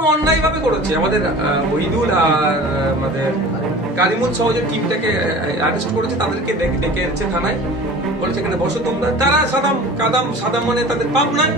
একদম অন্যায় ভাবে করেছে। আমাদের ওহিদুল আর আমাদের কারিমুল সহ যে টিমটাকে অ্যারেস্ট করেছে, তাদেরকে ডেকে এনেছে থানায়, বলেছে এখানে বসো তোমরা। তারা সাদাম মানে তাদের পাপ নাই,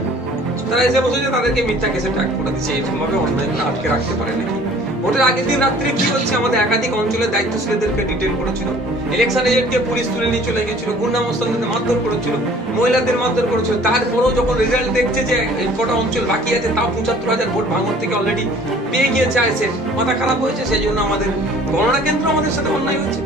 তারা এসে বসেছে, তাদেরকে মিথ্যা কেসে ট্যাগ করে দিচ্ছে। এরকম ভাবে অন্যায় আটকে রাখতে পারে নাকি? ভোটের আগের দিন রাত্রে কি হচ্ছে, আমাদের একাধিক অঞ্চলের দায়িত্বশীলদেরকে ডিটেইন করেছিল, ইলেকশন এজেন্টকে পুলিশ তুলে নিয়ে চলে গেছিল, গুন্ডা মস্তানদের মারধর করেছিল, মহিলাদের মারধর করেছিল। তারপরেও যখন রেজাল্ট দেখছে যে কটা অঞ্চল বাকি আছে, তাও ৭৫,০০০ ভোট ভাঙর থেকে অলরেডি পেয়ে গিয়েছে আইসে, মাথা খারাপ হয়েছে। সেই জন্য আমাদের গণনা কেন্দ্র আমাদের সাথে অন্যায় হয়েছে।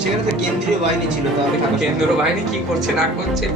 সেখানে তো কেন্দ্রীয় বাহিনী ছিল, কেন্দ্রীয় বাহিনী কি করছে না করছে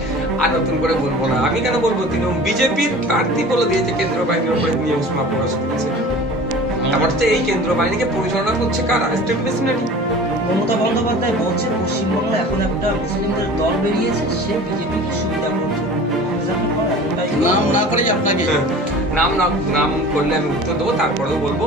আর নতুন করে বলবো না। আমি কেন বলবো, তৃণমূল বিজেপির প্রার্থী বলে দিয়েছে কেন্দ্রীয় বাহিনীর উপরে নিয়ে উষ্মা প্রকাশ করেছে। তারপর হচ্ছে এই কেন্দ্রীয় বাহিনীকে পরিচালনা করছে কারা? স্টেট প্রেসিডেন্ট মমতা বন্দ্যোপাধ্যায় বলছে পশ্চিমবঙ্গে এখন একটা মুসলিমদের দল বেরিয়েছে, সে বিজেপিকে সুবিধা করছে। নাম করলে আমি উত্তর দেবো, তারপরেও বলবো।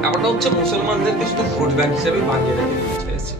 ব্যাপারটা হচ্ছে মুসলমানদেরকে শুধু ভোট ব্যাংক হিসেবে বানিয়ে রেখে দিয়েছে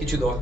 কিছু দল।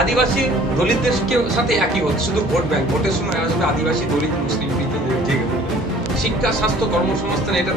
আদিবাসী দলিতদের সাথে একই হচ্ছে, শুধু ভোট ব্যাংক। ভোটের সময় আসবে আদিবাসী, দলিত, মুসলিম জেগে পড়বে। শিক্ষা, স্বাস্থ্য, কর্মসংস্থান, এটা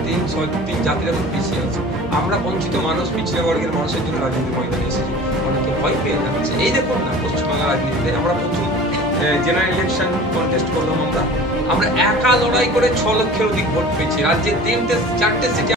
তিন জাতির এখন পিছিয়ে আছে। আমরা বঞ্চিত মানুষ, পিছিয়ে বর্গের মানুষের জন্য রাজনীতি ময়দানে এসেছি, অনেকে ভয় পেয়ে যাচ্ছে। এই দেখুন না, পশ্চিমবাংলার রাজনীতিতে আমরা প্রথম জেনারেল ইলেকশন কন্টেস্ট করলাম, আমরা একা লড়াই করে ৬ লক্ষের অধিক ভোট পেয়েছি। রাজ্যের 4টে সিটে